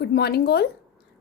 Good morning all.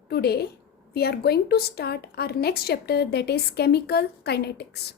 Today we are going to start our next chapter, that is chemical kinetics.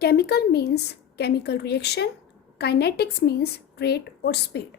Chemical means chemical reaction. Kinetics means rate or speed.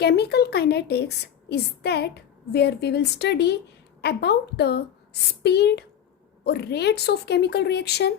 Chemical kinetics is that where we will study about the speed or rates of chemical reaction,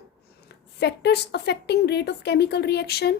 factors affecting rate of chemical reaction,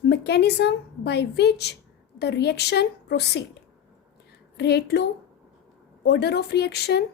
mechanism by which the reaction proceed, rate law, order of reaction,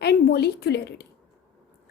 and molecularity.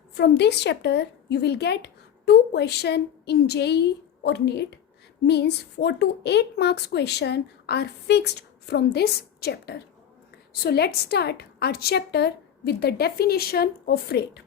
From this chapter, you will get 2 questions in JEE or NEET, means 4 to 8 marks question are fixed from this chapter. So let's start our chapter with the definition of rate.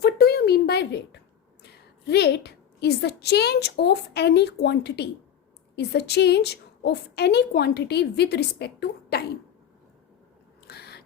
What do you mean by rate? Rate is the change of any quantity, with respect to time.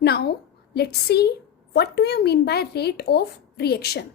Now, let's see what do you mean by rate of reaction.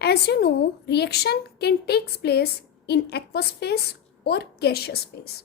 As you know, reaction can take place in aqueous phase or gaseous phase.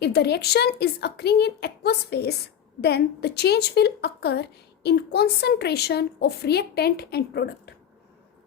If the reaction is occurring in aqueous phase, then the change will occur in concentration of reactant and product.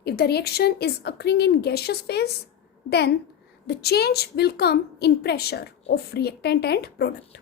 If the reaction is occurring in gaseous phase, then the change will come in pressure of reactant and product.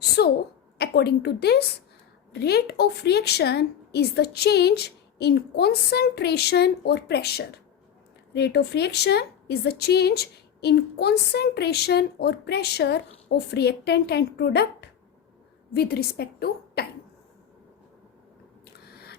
So, according to this, rate of reaction is the change in concentration or pressure. Rate of reaction is the change in concentration or pressure of reactant and product with respect to time.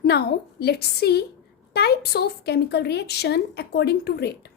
Now, let's see types of chemical reaction according to rate.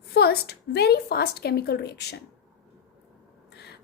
First, very fast chemical reaction.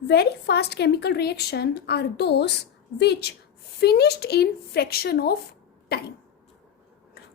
Very fast chemical reaction are those which finished in fraction of time.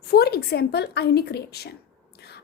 For example, ionic reaction.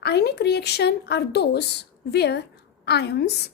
Ionic reaction are those where ions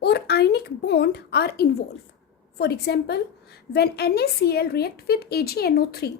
or ionic bond are involved. For example, when NaCl react with AgNO3,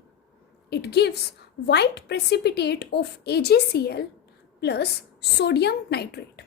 it gives white precipitate of AgCl plus sodium nitrate.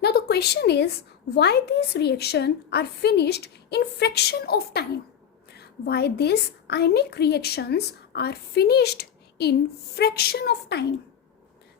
Now the question is, why these reactions are finished in fraction of time? Why these ionic reactions are finished in fraction of time?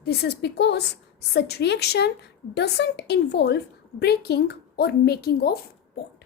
This is because such reaction doesn't involve breaking or making of bond.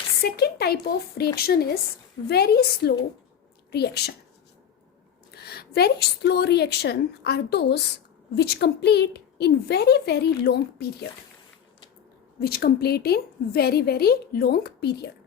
Second type of reaction is very slow reaction. Very slow reaction are those which complete in very long period.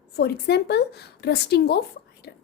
For example, rusting of iron.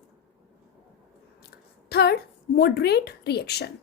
Third, moderate reaction.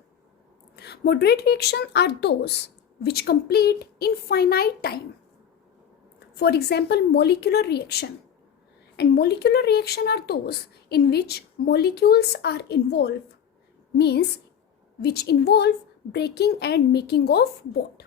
Moderate reaction are those which complete in finite time. For example, molecular reaction. And molecular reaction are those in which molecules are involved, means which involve breaking and making of bond.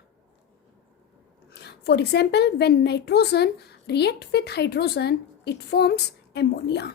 For example, when nitrogen react with hydrogen, it forms ammonia.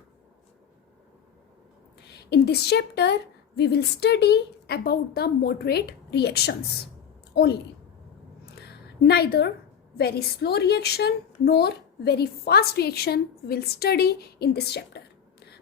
In this chapter, we will study about the moderate reactions only. Neither very slow reaction nor very fast reaction we will study in this chapter,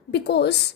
because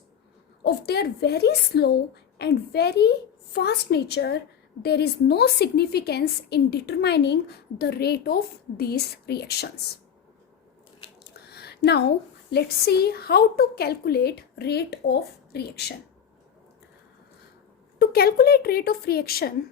of their very slow and very fast nature. There is no significance in determining the rate of these reactions. Now, let's see how to calculate rate of reaction. To calculate rate of reaction,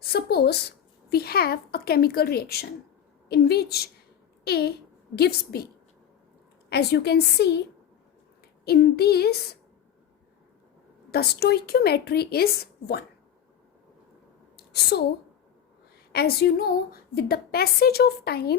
suppose we have a chemical reaction in which A gives B. As you can see, in this, the stoichiometry is 1. So, as you know, with the passage of time,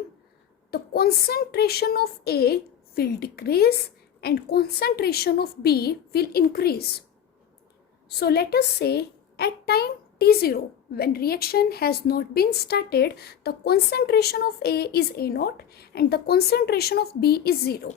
the concentration of A will decrease and concentration of B will increase. So let us say at time T0, when reaction has not been started, the concentration of A is A0 and the concentration of B is 0.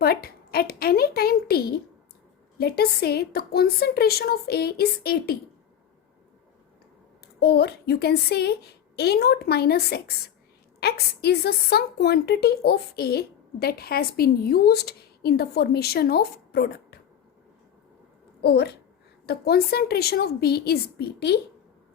But at any time T, let us say the concentration of A is AT, or you can say A0 minus X. X is some quantity of A that has been used in the formation of product. Or the concentration of B is Bt,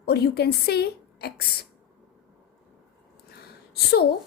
or you can say X. So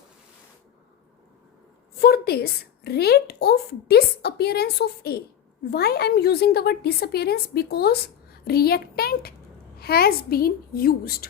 for this, rate of disappearance of A. Why I am using the word disappearance? Because reactant has been used.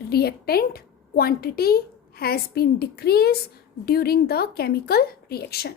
Reactant quantity has been decreased during the chemical reaction.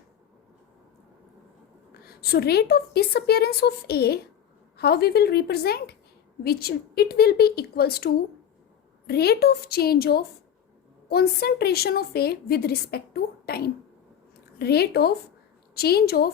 So rate of disappearance of A, how we will represent? Which it will be equals to rate of change of concentration of A with respect to time. Rate of change of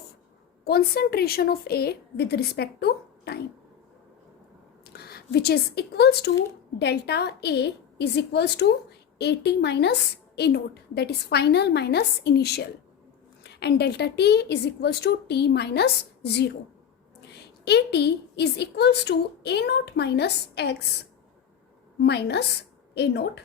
concentration of A with respect to time, which is equals to delta A is equals to AT minus A naught, that is final minus initial, and delta T is equals to T minus 0. AT is equals to A naught minus X minus A naught.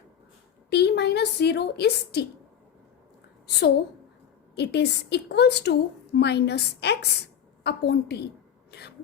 T minus 0 is T. So it is equals to minus X upon T.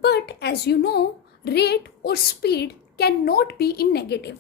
But as you know, rate or speed cannot be in negative.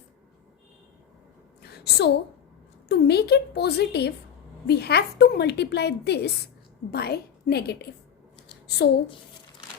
So to make it positive, we have to multiply this by negative. So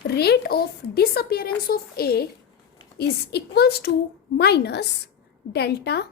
rate of disappearance of A is equals to minus delta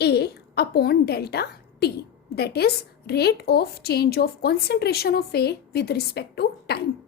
A upon delta T, that is rate of change of concentration of A with respect to time,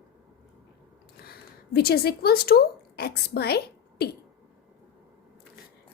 which is equals to X by T.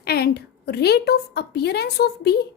And rate of appearance of B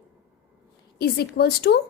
is equals to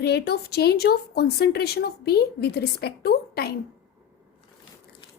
rate of change of concentration of B with respect to time.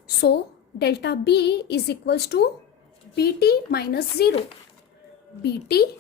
So delta B is equals to Bt minus 0. Bt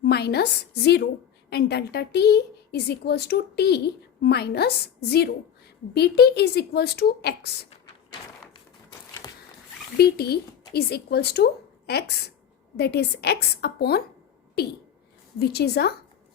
minus 0, and delta T is equals to T minus 0. Bt is equals to X. Bt is equals to X, that is X upon T, which is a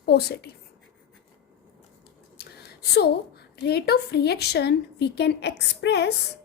positive. So rate of reaction we can express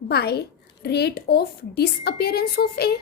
by rate of disappearance of A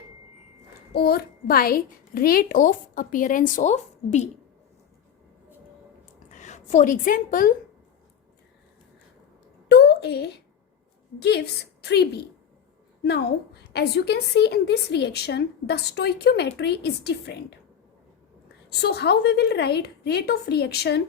or by rate of appearance of B. For example, 2A gives 3B. Now, as you can see in this reaction, the stoichiometry is different. So how we will write rate of reaction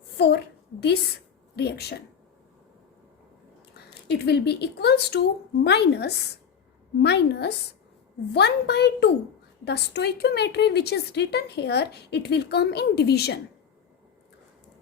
for this reaction? It will be equals to minus 1 by 2. The stoichiometry which is written here, it will come in division.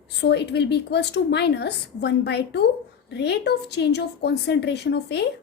So it will be equals to minus 1 by 2 rate of change of concentration of A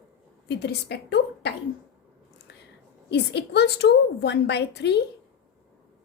with respect to time is equals to 1 by 3,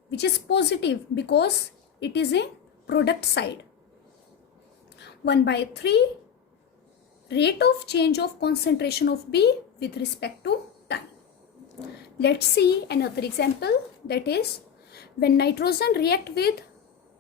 which is positive because it is a product side. 1 by 3 rate of change of concentration of B with respect to time. Let's see another example, that is when nitrogen react with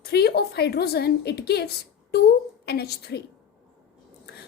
3 of hydrogen, it gives 2 NH3.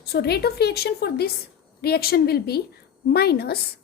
So rate of reaction for this reaction will be minus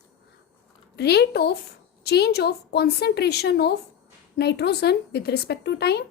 rate of change of concentration of nitrogen with respect to time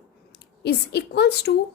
is equals to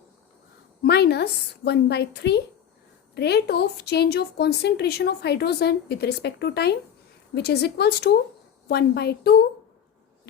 minus 1 by 3 rate of change of concentration of hydrogen with respect to time, which is equals to 1 by 2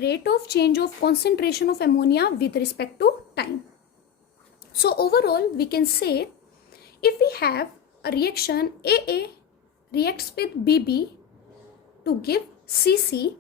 rate of change of concentration of ammonia with respect to time. So overall we can say, if we have a reaction AA reacts with BB to give CC,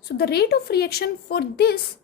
so the rate of reaction for this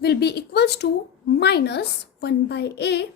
will be equals to minus 1 by A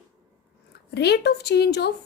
rate of change of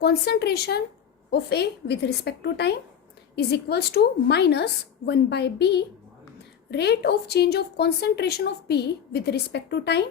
concentration of A with respect to time is equals to minus 1 by B rate of change of concentration of B with respect to time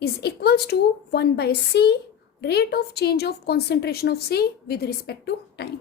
is equals to 1 by C rate of change of concentration of C with respect to time.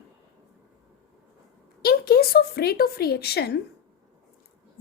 In case of rate of reaction,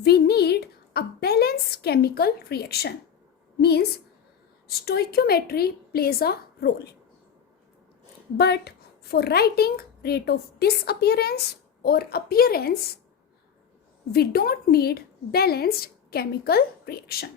we need a balanced chemical reaction. Means stoichiometry plays a role. But for writing rate of disappearance or appearance, we don't need balanced chemical reaction.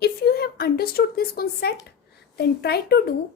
If you have understood this concept, then try to do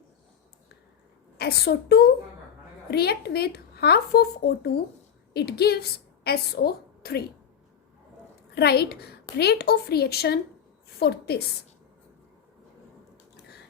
SO2 react with half of O2, it gives SO3. Write rate of reaction for this.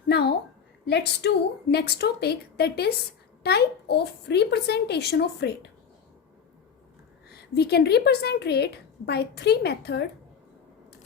Now let's do next topic, that is type of representation of rate. We can represent rate by three methods.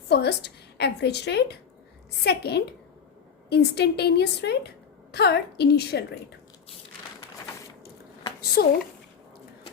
First, average rate. Second, instantaneous rate. Third, initial rate. So,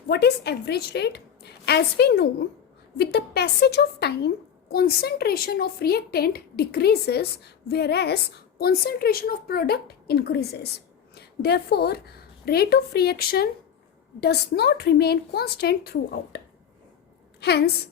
what is average rate? As we know, with the passage of time, concentration of reactant decreases, whereas concentration of product increases. Therefore, rate of reaction does not remain constant throughout. Hence,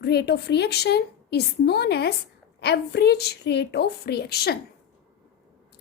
rate of reaction is known as average rate of reaction.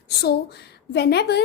So, whenever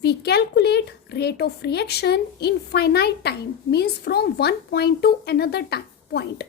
we calculate rate of reaction in finite time, means from one point to another point.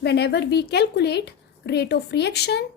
Whenever we calculate rate of reaction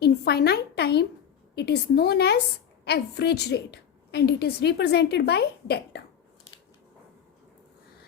in finite time, it is known as average rate and it is represented by delta.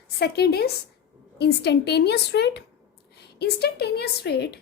Second is instantaneous rate. Instantaneous rate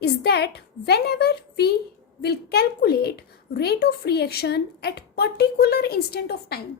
is that whenever we will calculate rate of reaction at particular instant of time,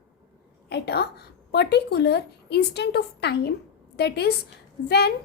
at a particular instant of time, that is when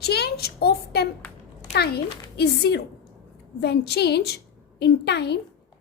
change of time is 0, when change in time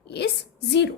is 0,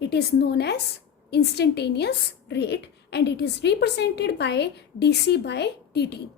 it is known as instantaneous rate and it is represented by dC by dt,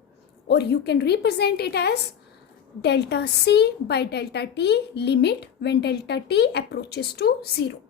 or you can represent it as delta C by delta T limit when delta T approaches to 0,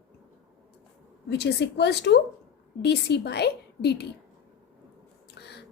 which is equals to dC by dt.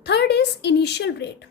Third is initial rate.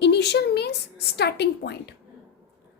Initial means starting point.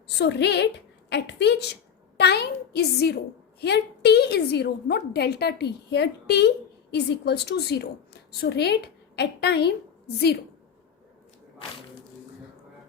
So rate at which time is 0. Here T is 0, not delta T. Here T is equals to 0. So rate at time 0.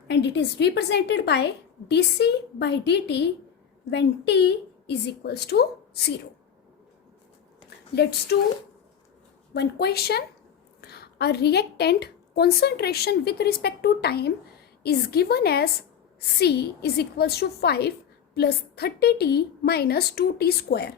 And it is represented by dC by dt when T is equals to 0. Let's do one question. A reactant concentration with respect to time is given as C is equals to 5 plus 30T minus 2T square.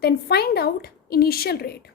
Then find out initial rate.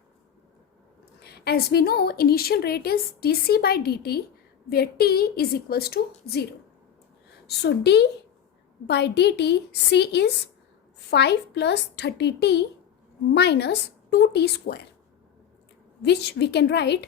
As we know, initial rate is dC by dt where T is equals to 0. So d by dt, C is 5 plus 30T minus 2T square, which we can write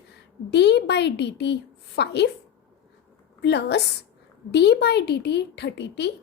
d by dt 5 plus d by dt 30T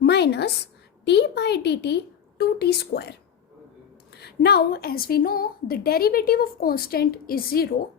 minus d by dt 2T square. Now, as we know, the derivative of constant is 0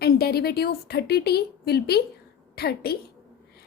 and derivative of 30T will be 30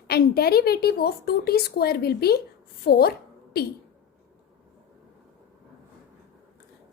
and derivative of 2T square will be 4T,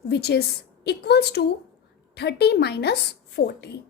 which is equals to 30 minus 40.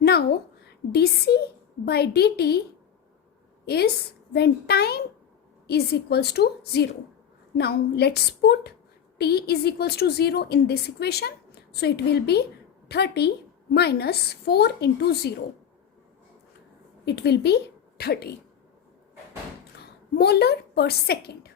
Now, dC by dt is when time is equals to 0. Now, let's put T is equals to 0 in this equation. So, it will be 30 minus 4 into 0. It will be 30. Molar per second.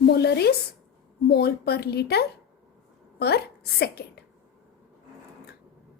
Molar is mole per liter per second.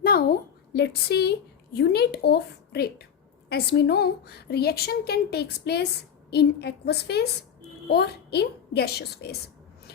Now, let's see unit of rate. As we know, reaction can take place in aqueous phase or in gaseous phase.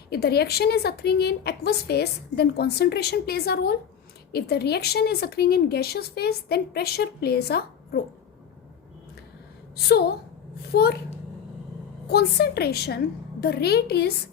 If the reaction is occurring in aqueous phase, then concentration plays a role. If the reaction is occurring in gaseous phase, then pressure plays a role. So, for concentration, the rate is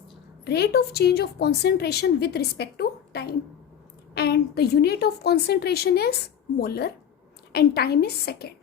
rate of change of concentration with respect to time. and the unit of concentration is molar and time is second,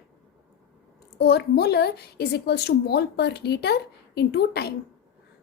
or molar is equals to mole per liter into time.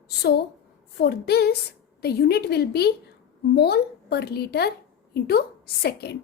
So for this the unit will be mole per liter into second.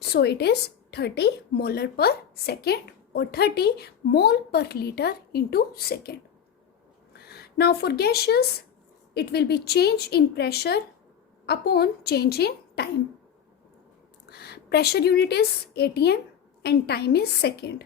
So it is 30 molar per second or 30 mole per liter into second. Now for gaseous, it will be change in pressure upon change in time. Pressure unit is atm and time is second.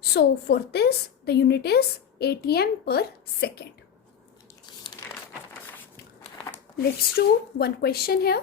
So for this, the unit is atm per second. Let's do one question here.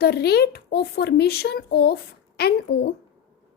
The rate of formation of NO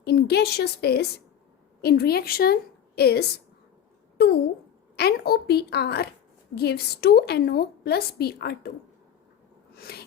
in gaseous phase in reaction is 2 NOBr gives 2 NO plus Br2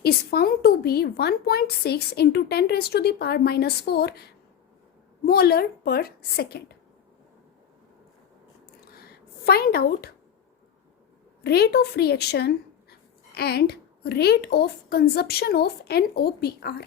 is found to be 1.6 into 10 raised to the power minus 4 molar per second. Find out rate of reaction and rate of consumption of NOBr.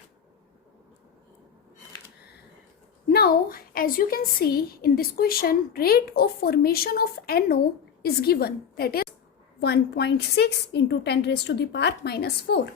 Now, as you can see in this question, rate of formation of NO is given, that is 1.6 into 10 raised to the power minus 4.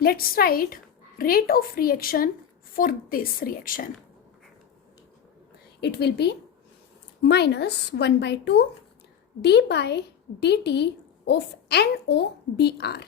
Let's write rate of reaction for this reaction. It will be minus 1 by 2 d by dt of NOBr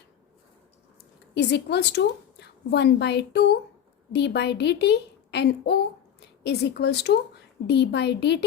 is equals to 1 by 2 d by dt NO is equals to d by dt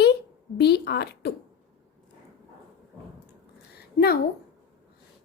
Br2. Now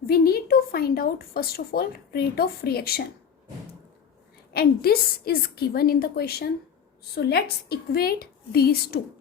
we need to find out first of all rate of reaction, and this is given in the question. So let's equate these two.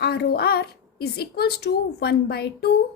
ROR is equals to 1 by 2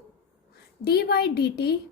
d by dt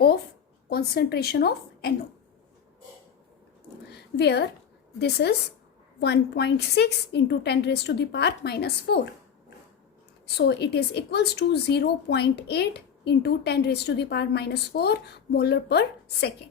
of concentration of NO, where this is 1.6 into 10 raised to the power minus 4. So it is equals to 0.8 into 10 raised to the power minus 4 molar per second.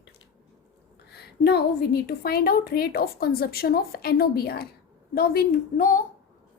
Now we need to find out rate of consumption of NOBr. Now we know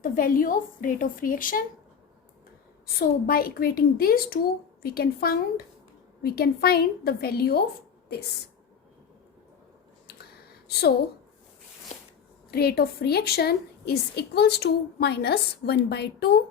the value of rate of reaction. So by equating these two, we can find the value of this. So rate of reaction is equals to minus 1 by 2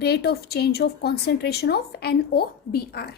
rate of change of concentration of NOBr.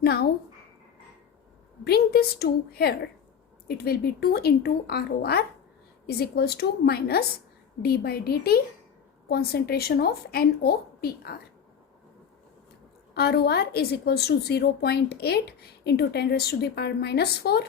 Now bring this 2 here. It will be 2 into ROR is equals to minus d by dt concentration of NOBr. ROR is equals to 0.8 into 10 raised to the power minus 4.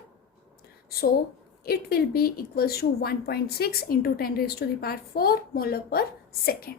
So it will be equals to 1.6 into 10 raised to the power 4 molar per second.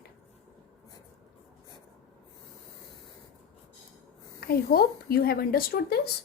I hope you have understood this.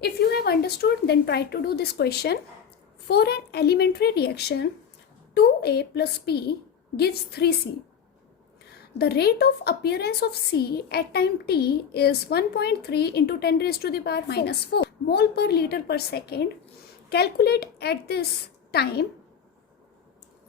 If you have understood, then try to do this question. For an elementary reaction, 2A plus P gives 3C. The rate of appearance of C at time t is 1.3 into 10 raised to the power minus 4 mole per liter per second. Calculate at this time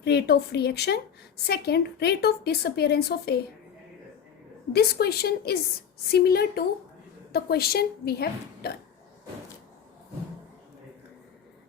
rate of reaction. Second, rate of disappearance of A. This question is similar to the question we have done.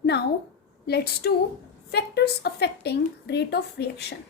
Now let's do factors affecting rate of reaction.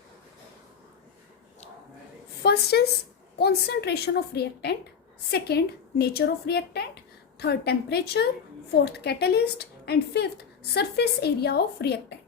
First is concentration of reactant, second nature of reactant, third temperature, fourth catalyst, and fifth surface area of reactant.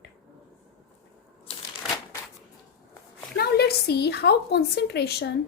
Now let's see how concentration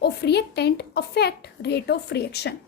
of reactant affect rate of reaction.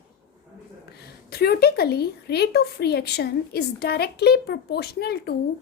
Theoretically, rate of reaction is directly proportional to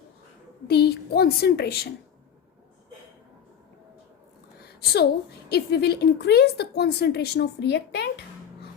the concentration. So if we will increase the concentration of reactant,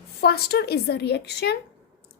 faster is the reaction,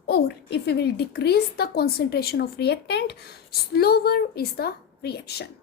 or if we will decrease the concentration of reactant, slower is the reaction.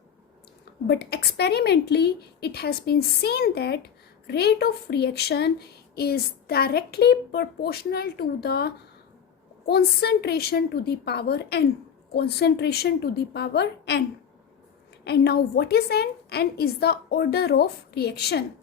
But experimentally, it has been seen that rate of reaction is directly proportional to the concentration to the power n. Concentration to the power n. And now what is n? N is the order of reaction.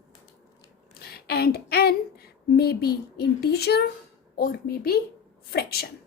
And n may be integer or may be fraction.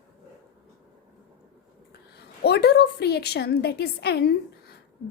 Order of reaction, that is n,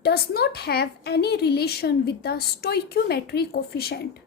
does not have any relation with the stoichiometry coefficient.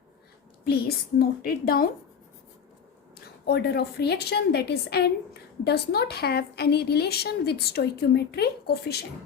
Please note it down. Order of reaction, that is n, does not have any relation with stoichiometry coefficient.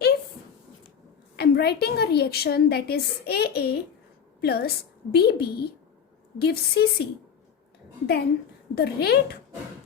If I'm writing a reaction that is AA plus BB gives CC, then the rate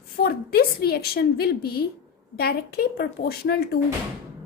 for this reaction will be directly proportional to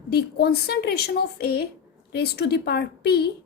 the concentration of A raised to the power P.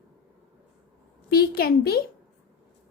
P can be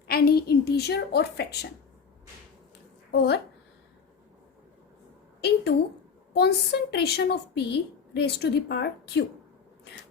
any integer or fraction, or into concentration of P raised to the power Q,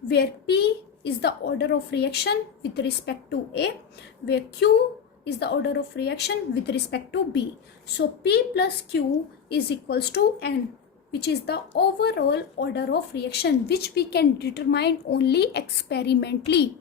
where P is the order of reaction with respect to A, where Q is the order of reaction with respect to B. So P plus Q is equals to N, which is the overall order of reaction, which we can determine only experimentally.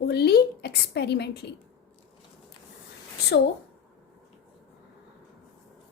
Only experimentally. So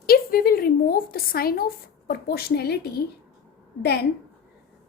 if we will remove the sign of proportionality, then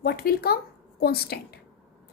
what will come? Constant.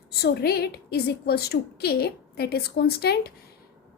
So rate is equals to K, that is constant,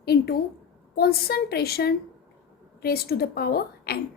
into concentration raised to the power n.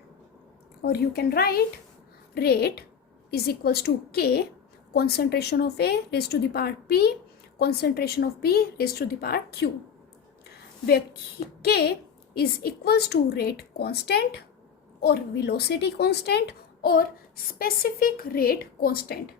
Or you can write rate is equals to K, concentration of A raised to the power P, concentration of B raised to the power Q, where K is equals to rate constant or velocity constant or specific rate constant.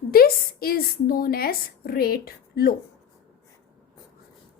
This is known as rate law.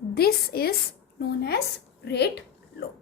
This is known as rate law.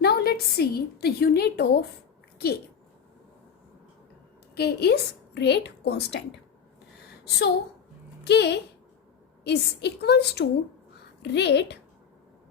Now let's see the unit of K. K is rate constant. So K is equals to rate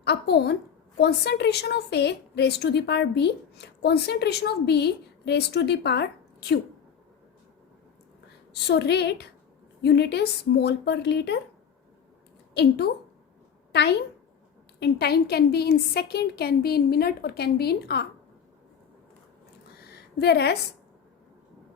upon concentration of A raised to the power B, concentration of B raised to the power Q. So rate unit is mole per liter into time, and time can be in second, can be in minute, or can be in hour. Whereas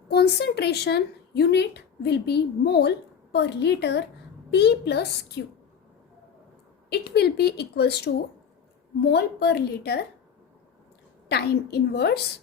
concentration unit will be mole per liter P plus Q. It will be equals to mole per liter time inverse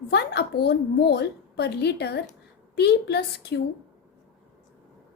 1 upon mole per liter P plus Q,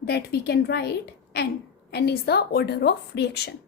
that we can write N. N is the order of reaction.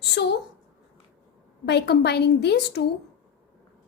So by combining these two,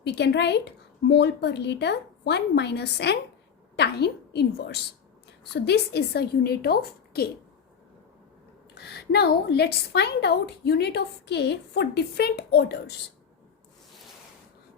we can write mole per liter 1 minus N time inverse. So this is the unit of K. Now let's find out unit of K for different orders.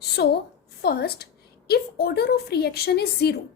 So first, if order of reaction is 0,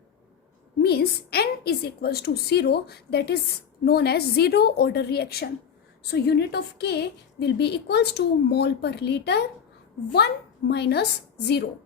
means N is equals to 0, that is known as zero order reaction. So unit of K will be equals to mole per liter 1 minus 0.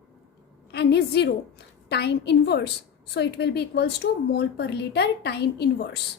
N is 0, time inverse. So it will be equals to mole per liter time inverse.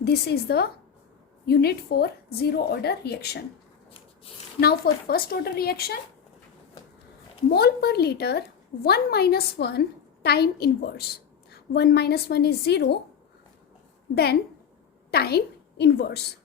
This is the unit for zero order reaction. Now for first order reaction, mole per liter 1 minus 1 time inverse. 1 minus 1 is 0, then time inverse.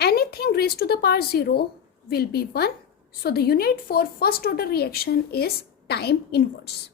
Anything raised to the power 0 will be 1. So the unit for first order reaction is time inverse.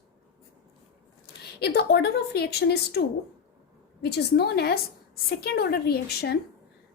If the order of reaction is 2, which is known as second order reaction,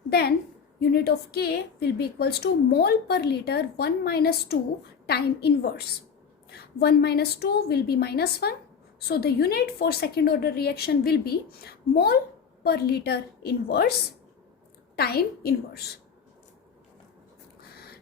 then unit of K will be equals to mole per liter 1 minus 2 time inverse. 1 minus 2 will be minus 1. So the unit for second order reaction will be mole per liter inverse time inverse.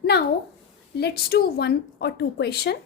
Now let's do one or two question.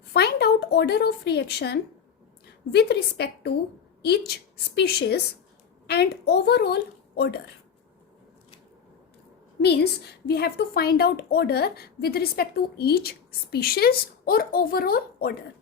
Find out order of reaction with respect to each species and overall order. Means we have to find out order with respect to each species or overall order.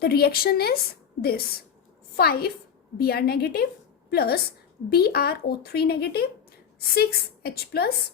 The reaction is this: 5 Br negative plus BrO3 negative 6H plus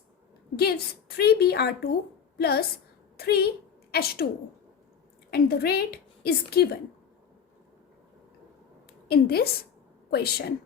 gives 3Br2 plus 3H2O, and the rate is given in this question.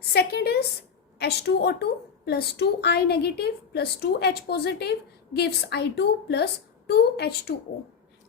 Second is H2O2 plus 2I negative plus 2H positive gives I2 plus 2H2O,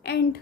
and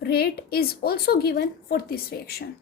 rate is also given for this reaction.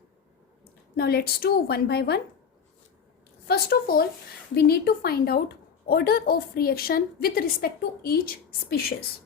Now let's do one by one. First of all, we need to find out order of reaction with respect to each species.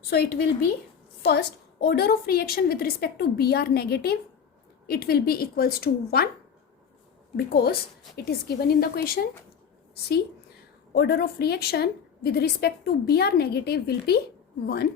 So it will be first order of reaction with respect to Br negative. It will be equals to 1 because it is given in the question. See, order of reaction with respect to Br negative will be 1.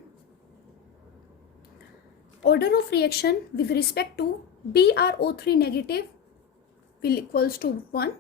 Order of reaction with respect to BrO3 negative will equals to 1,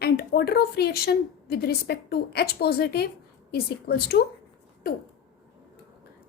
and order of reaction with respect to H positive is equals to 2,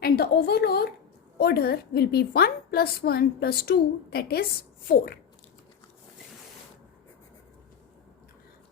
and the overall order will be 1 plus 1 plus 2, that is 4.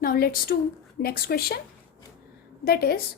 Now let's do next question, that is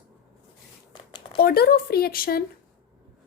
order of reaction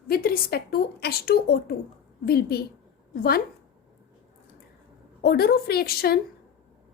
with respect to H2O2 will be 1. Order of reaction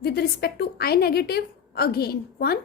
with respect to I negative, again 1.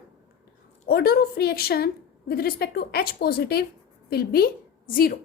Order of reaction with respect to H positive will be 0.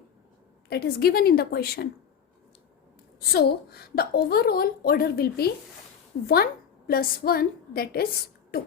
That is given in the question. So the overall order will be 1 plus 1, that is 2.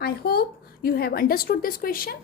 I hope you have understood this question.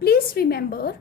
Please remember,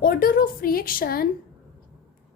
order of reaction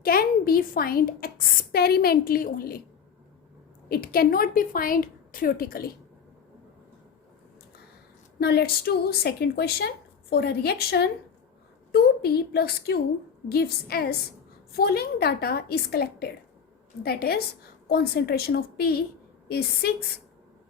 can be found experimentally only. It cannot be found theoretically. Now let's do second question. For a reaction 2P plus Q gives S, following data is collected. That is, concentration of P is 6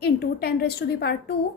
into 10 raised to the power 2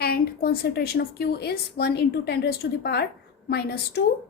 and concentration of Q is 1 into 10 raised to the power minus 2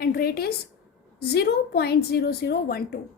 and rate is 0.0012.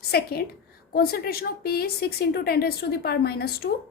Second, concentration of P is 6 into 10 raised to the power minus 2.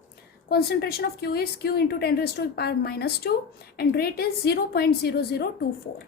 Concentration of Q is Q into 10 raised to the power minus 2 and rate is 0.0024.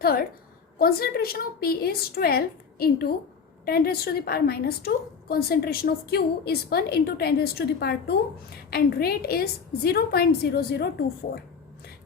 Third, concentration of P is 12 into 10 raised to the power minus 2. Concentration of Q is 1 into 10 raised to the power 2 and rate is 0.0024.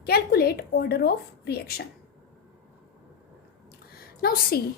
Calculate order of reaction. Now see,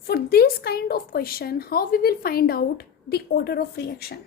for this kind of question, how we will find out the order of reaction.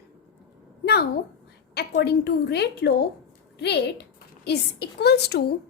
Now, according to rate law, rate is equals to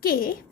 K,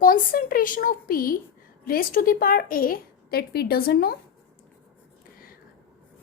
concentration of P raised to the power A, that we doesn't know,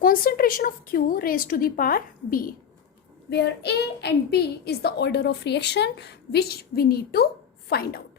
concentration of Q raised to the power B, where A and B is the order of reaction which we need to find out.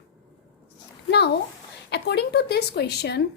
Now, according to this question,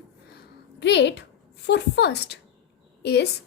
rate for first is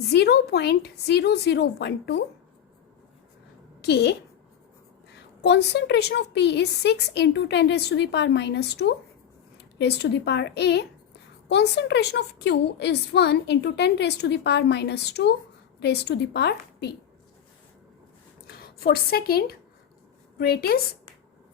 0.0012 K, concentration of P is 6 into 10 raised to the power minus 2 raised to the power A, concentration of Q is 1 into 10 raised to the power minus 2 raised to the power B. For second, rate is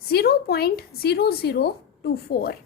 0.0024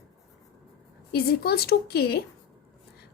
is equals to K,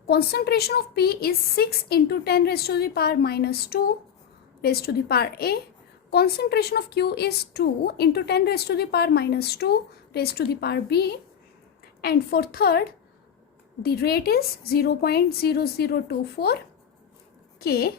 concentration of P is 6 into 10 raised to the power minus 2 raised to the power A, concentration of Q is 2 into 10 raised to the power minus 2 raised to the power B, and for third, the rate is 0.0024 K,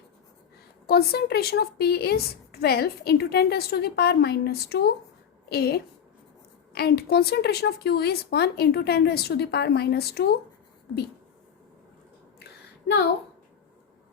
concentration of P is 12 into 10 raised to the power minus 2 A, and concentration of Q is 1 into 10 raised to the power minus 2 B. Now,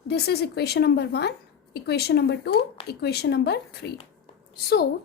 this is equation number 1, equation number 2, equation number 3. So,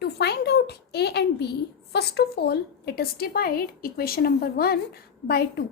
to find out A and B, first of all, let us divide equation number 1 by 2.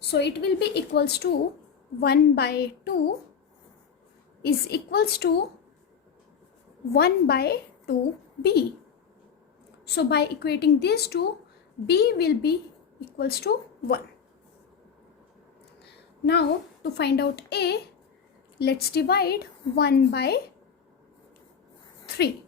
So, it will be equals to 1 by 2 is equals to 1 by 2b. So by equating these two, b will be equals to 1. Now to find out a, let's divide 1 by 3.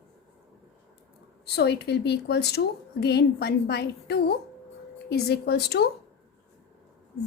So it will be equals to, again 1 by 2 is equals to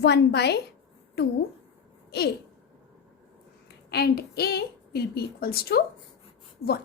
1 by 2a, and a will be equals to 1.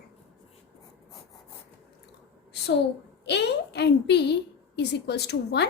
So a and b is equals to 1.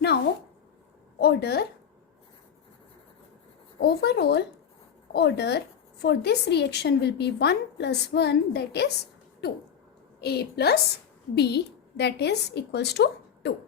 Now overall order for this reaction will be 1 plus 1, that is 2. A plus b, that is equals to 2.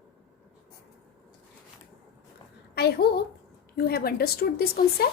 I hope you have understood this concept.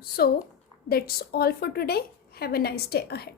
So that's all for today. Have a nice day ahead.